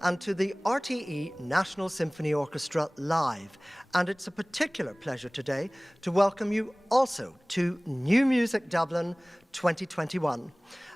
And to the RTÉ National Symphony Orchestra live. And it's a particular pleasure today to welcome you also to New Music Dublin 2021,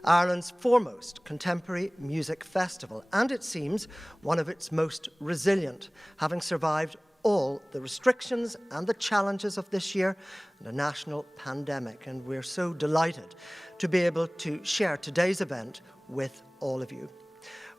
Ireland's foremost contemporary music festival, and it seems one of its most resilient, having survived all the restrictions and the challenges of this year and a national pandemic. And we're so delighted to be able to share today's event with all of you.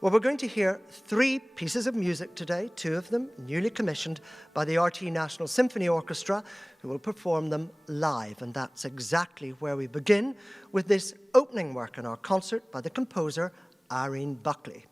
Well, we're going to hear 3 pieces of music today, 2 of them newly commissioned by the RTÉ National Symphony Orchestra, who will perform them live. And that's exactly where we begin with this opening work in our concert by the composer Irene Buckley.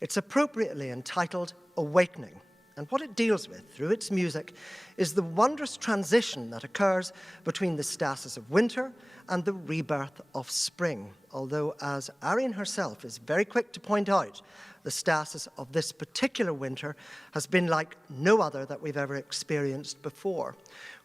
It's appropriately entitled Awakening. And what it deals with through its music is the wondrous transition that occurs between the stasis of winter and the rebirth of spring. Although, as Irene herself is very quick to point out, the stasis of this particular winter has been like no other that we've ever experienced before,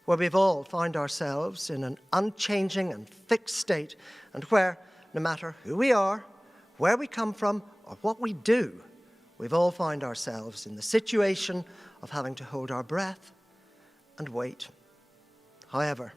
where we've all found ourselves in an unchanging and fixed state, and where, no matter who we are, where we come from, or what we do, we've all found ourselves in the situation of having to hold our breath and wait. However,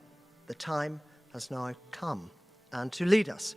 the time has now come, and to lead us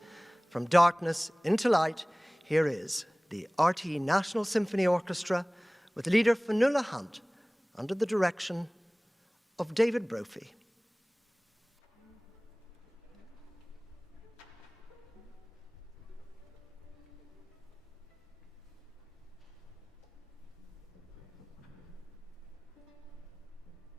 from darkness into light, here is the RTÉ National Symphony Orchestra with leader Fionnuala Hunt under the direction of David Brophy.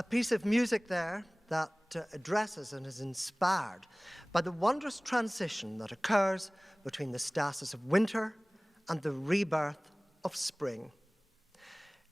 A piece of music there that addresses and is inspired by the wondrous transition that occurs between the stasis of winter and the rebirth of spring.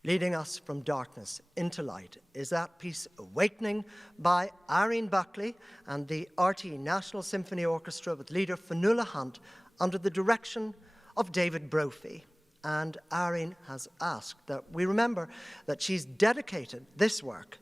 Leading us from darkness into light is that piece Awakening by Irene Buckley and the RTÉ National Symphony Orchestra with leader Fionnuala Hunt under the direction of David Brophy. And Irene has asked that we remember that she's dedicated this work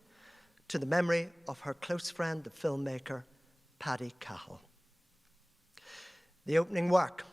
to the memory of her close friend, the filmmaker, Paddy Cahill. The opening work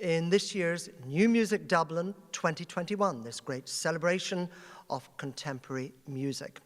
in this year's New Music Dublin 2021, this great celebration of contemporary music.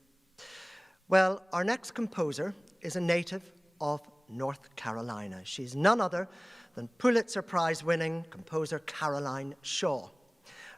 Well, our next composer is a native of North Carolina. She's none other than Pulitzer Prize-winning composer Caroline Shaw.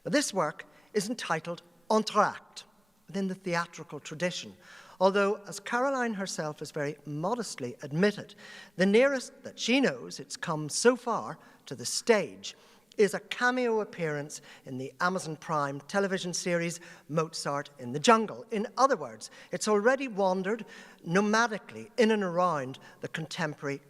Now, this work is entitled Entr'acte, within the theatrical tradition, although, as Caroline herself has very modestly admitted, the nearest that she knows it's come so far to the stage is a cameo appearance in the Amazon Prime television series Mozart in the Jungle. In other words, it's already wandered nomadically in and around the contemporary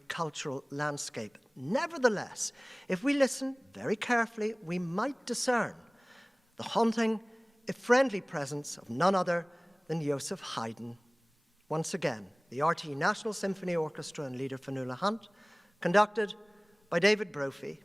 cultural landscape. Nevertheless, if we listen very carefully, we might discern the haunting, if friendly presence of none other than Joseph Haydn. Once again, the RTÉ National Symphony Orchestra and leader Fionnuala Hunt, conducted by David Brophy.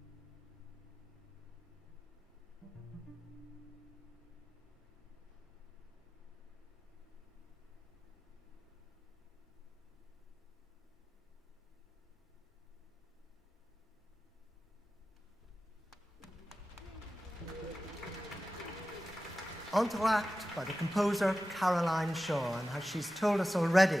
Entr'acte by the composer Caroline Shaw, and as she's told us already,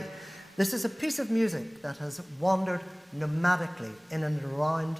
this is a piece of music that has wandered nomadically in and around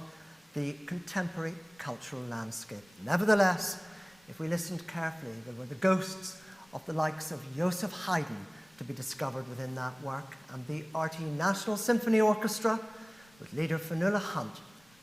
the contemporary cultural landscape. Nevertheless, if we listened carefully, there were the ghosts of the likes of Joseph Haydn to be discovered within that work, and the RTÉ National Symphony Orchestra, with leader Fionnuala Hunt,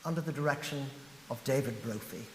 under the direction of David Brophy.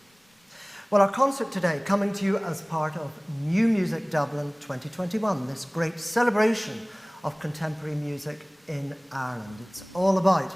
Well, our concert today, coming to you as part of New Music Dublin 2021, this great celebration of contemporary music in Ireland. It's all about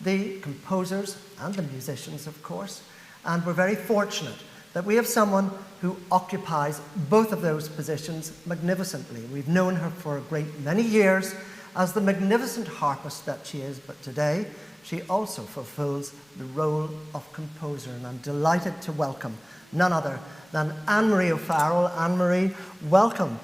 the composers and the musicians, of course, and we're very fortunate that we have someone who occupies both of those positions magnificently. We've known her for a great many years as the magnificent harpist that she is, but today she also fulfills the role of composer, and I'm delighted to welcome none other than Anne-Marie O'Farrell. Anne-Marie, welcome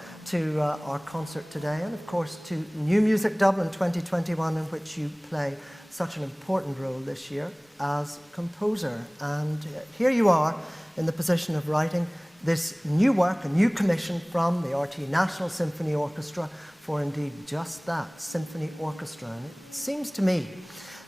to our concert today, and of course to New Music Dublin 2021, in which you play such an important role this year as composer. And here you are in the position of writing this new work, a new commission from the RTÉ National Symphony Orchestra for indeed just that, symphony orchestra. And it seems to me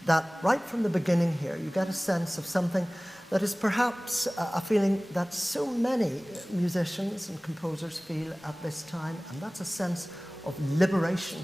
that right from the beginning here you get a sense of something that is perhaps a feeling that so many musicians and composers feel at this time, and that's a sense of liberation.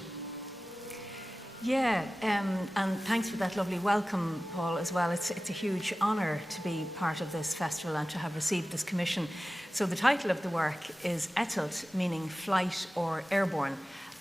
Yeah, and thanks for that lovely welcome, Paul, as well. It's a huge honour to be part of this festival and to have received this commission. So the title of the work is Eitilt, meaning flight or airborne,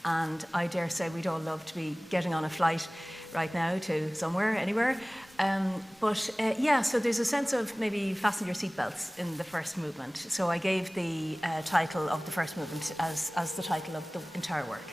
and I dare say we'd all love to be getting on a flight right now to somewhere, anywhere. Yeah, so there's a sense of maybe fasten your seatbelts in the first movement. So I gave the title of the first movement as the title of the entire work.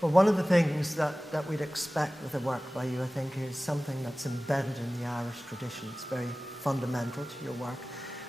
Well, one of the things that we'd expect with a work by you, I think, is something that's embedded in the Irish tradition. It's very fundamental to your work,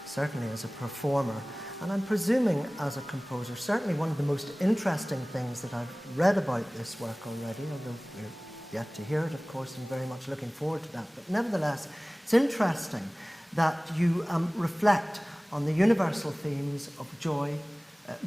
certainly as a performer, and I'm presuming as a composer. Certainly one of the most interesting things that I've read about this work already, although we're yet to hear it, of course, and very much looking forward to that. But nevertheless, it's interesting that you reflect on the universal themes of joy,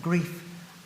grief,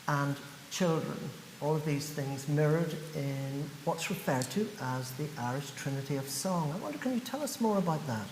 and children. All of these things mirrored in what's referred to as the Irish Trinity of Song. I wonder, can you tell us more about that?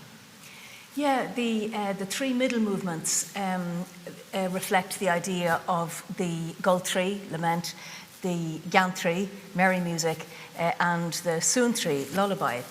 Yeah, the three middle movements reflect the idea of the Gultri, lament, the Gantri, merry music, and the Suntri, lullaby.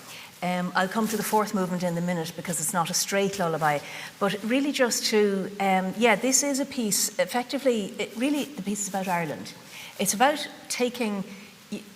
I'll come to the fourth movement in a minute because it's not a straight lullaby, but really just to, this is a piece, effectively, the piece is about Ireland. It's about taking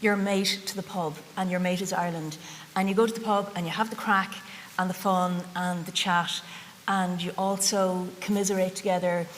your mate to the pub, and your mate is Ireland, and you go to the pub and you have the crack and the fun and the chat, and you also commiserate together,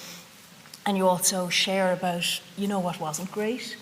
and you also share about, what wasn't great.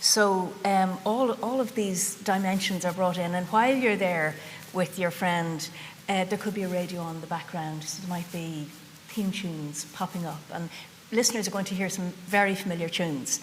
So all of these dimensions are brought in, and while you're there with your friend, there could be a radio on the background, so there might be theme tunes popping up, and listeners are going to hear some very familiar tunes.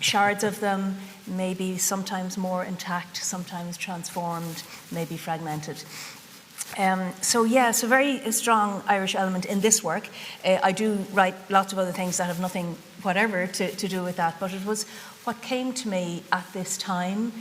Shards of them, maybe sometimes more intact, sometimes transformed, maybe fragmented. So very strong Irish element in this work. I do write lots of other things that have nothing whatever to do with that, but it was what came to me at this time,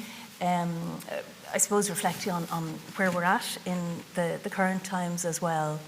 I suppose reflecting on where we're at in the current times as well.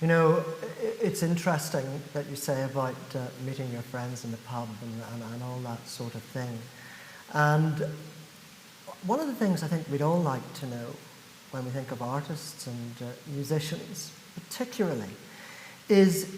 It's interesting that you say about meeting your friends in the pub and all that sort of thing. And one of the things I think we'd all like to know when we think of artists and musicians particularly is,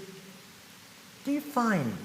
do you find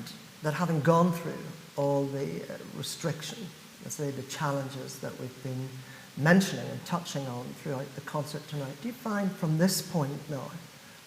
that having gone through all the restriction, let's say the challenges that we've been mentioning and touching on throughout the concert tonight, do you find from this point now,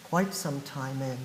quite some time in,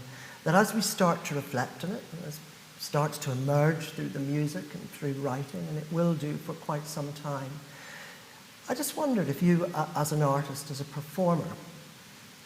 that as we start to reflect on it, as it starts to emerge through the music and through writing, and it will do for quite some time, I just wondered if you, as an artist, as a performer,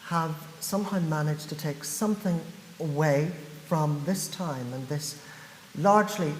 have somehow managed to take something away from this time and this largely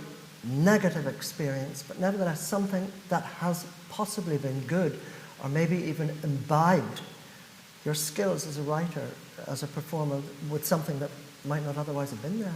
negative experience, but nevertheless something that has possibly been good, or maybe even imbibed your skills as a writer, as a performer, with something that might not otherwise have been there?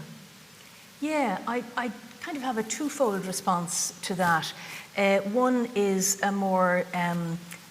Yeah, I kind of have a twofold response to that. One is a more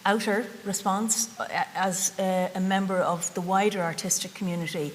outer response as a member of the wider artistic community.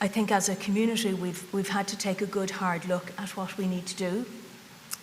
I think as a community we've had to take a good hard look at what we need to do,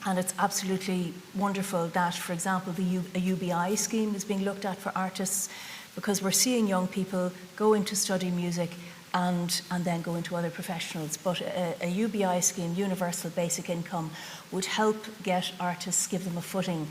and it's absolutely wonderful that, for example, a UBI scheme is being looked at for artists, because we're seeing young people go in to study music and then go into other professionals. But a UBI scheme, Universal Basic Income, would help get artists, give them a footing,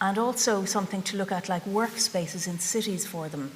and also something to look at like workspaces in cities for them,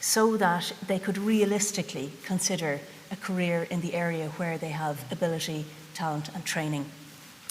so that they could realistically consider a career in the area where they have ability, talent and training.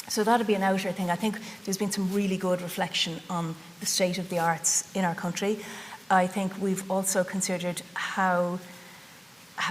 So that'd be an outer thing. I think there's been some really good reflection on the state of the arts in our country. I think we've also considered how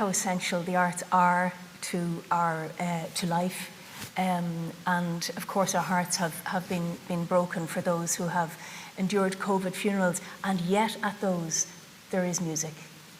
essential the arts are to our to life, and of course our hearts have been broken for those who have endured COVID funerals, and yet at those there is music,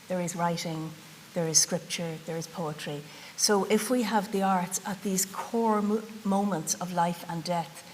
there is writing, there is scripture, there is poetry. So if we have the arts at these core moments of life and death,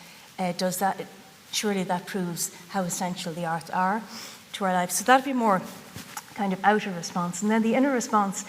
surely that proves how essential the arts are to our lives. So that'd be more kind of outer response. And then the inner response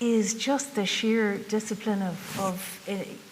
is just the sheer discipline of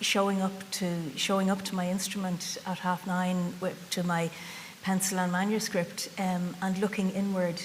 showing up to my instrument at 9:30 to my pencil and manuscript, and looking inward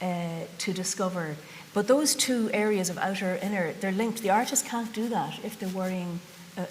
to discover. But those two areas of outer, inner, they're linked. The artist can't do that if they're worrying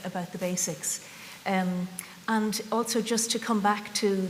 about the basics. And also just to come back to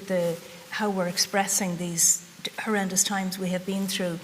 how we're expressing these horrendous times we have been through.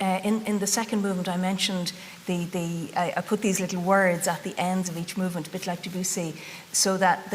In the second movement, I mentioned I put these little words at the ends of each movement, a bit like Debussy, so that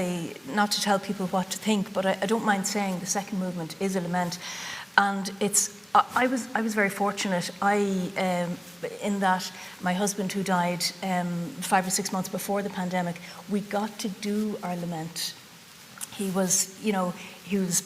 not to tell people what to think, but I don't mind saying the second movement is a lament. And I was very fortunate. In that my husband, who died 5 or 6 months before the pandemic, we got to do our lament. He was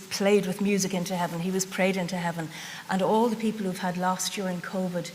played with music into heaven. He was prayed into heaven. And all the people who've had loss during COVID,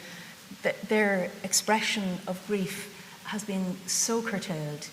their expression of grief has been so curtailed.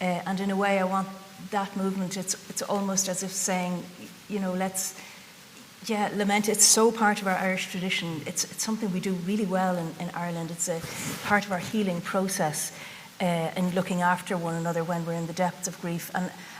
And in a way, I want that movement, it's almost as if saying, lament. It's so part of our Irish tradition. It's something we do really well in Ireland. It's a part of our healing process in looking after one another when we're in the depths of grief.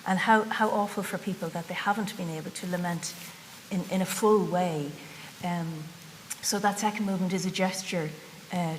And how awful for people that they haven't been able to lament in a full way. So that second movement is a gesture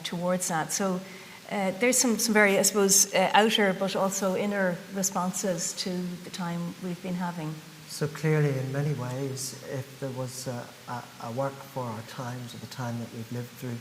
towards that. So there's some very, I suppose, outer but also inner responses to the time we've been having. So clearly, in many ways, if there was a work for our times, or the time that we've lived through,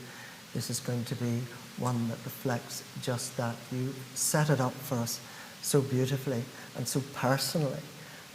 this is going to be one that reflects just that. You set it up for us so beautifully and so personally.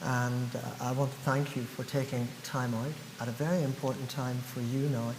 And I want to thank you for taking time out at a very important time for you now,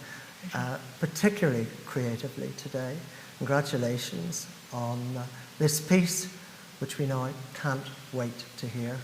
particularly creatively today. Congratulations on this piece, which we now can't wait to hear.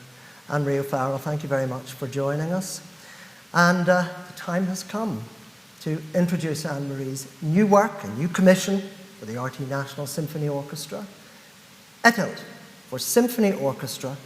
Anne-Marie O'Farrell, thank you very much for joining us. And the time has come to introduce Anne-Marie's new work, a new commission for the RTÉ National Symphony Orchestra. Eitilt for symphony orchestra,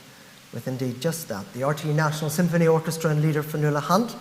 with indeed just that, the RTÉ National Symphony Orchestra and leader Fionnuala Hunt,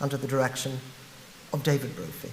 under the direction of David Brophy.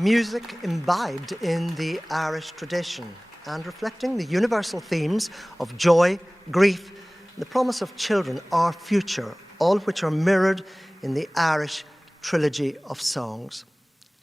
Music imbibed in the Irish tradition and reflecting the universal themes of joy, grief, the promise of children, our future, all which are mirrored in the Irish trilogy of songs.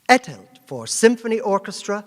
Eitilt for symphony orchestra,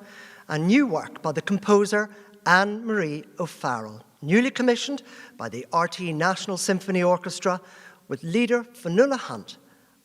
a new work by the composer Anne-Marie O'Farrell, newly commissioned by the RTÉ National Symphony Orchestra with leader Fionnuala Hunt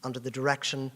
under the direction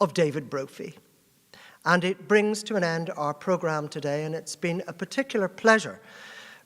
of David Brophy. And it brings to an end our programme today, and it's been a particular pleasure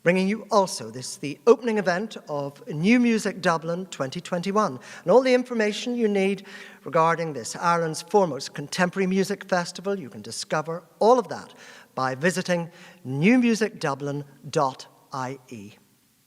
bringing you also the opening event of New Music Dublin 2021. And all the information you need regarding this, Ireland's foremost contemporary music festival, you can discover all of that by visiting newmusicdublin.ie.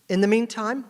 In the meantime,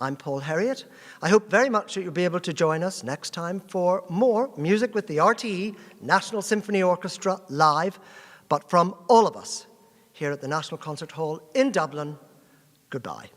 I'm Paul Herriott. I hope very much that you'll be able to join us next time for more music with the RTÉ National Symphony Orchestra live. But from all of us here at the National Concert Hall in Dublin, goodbye.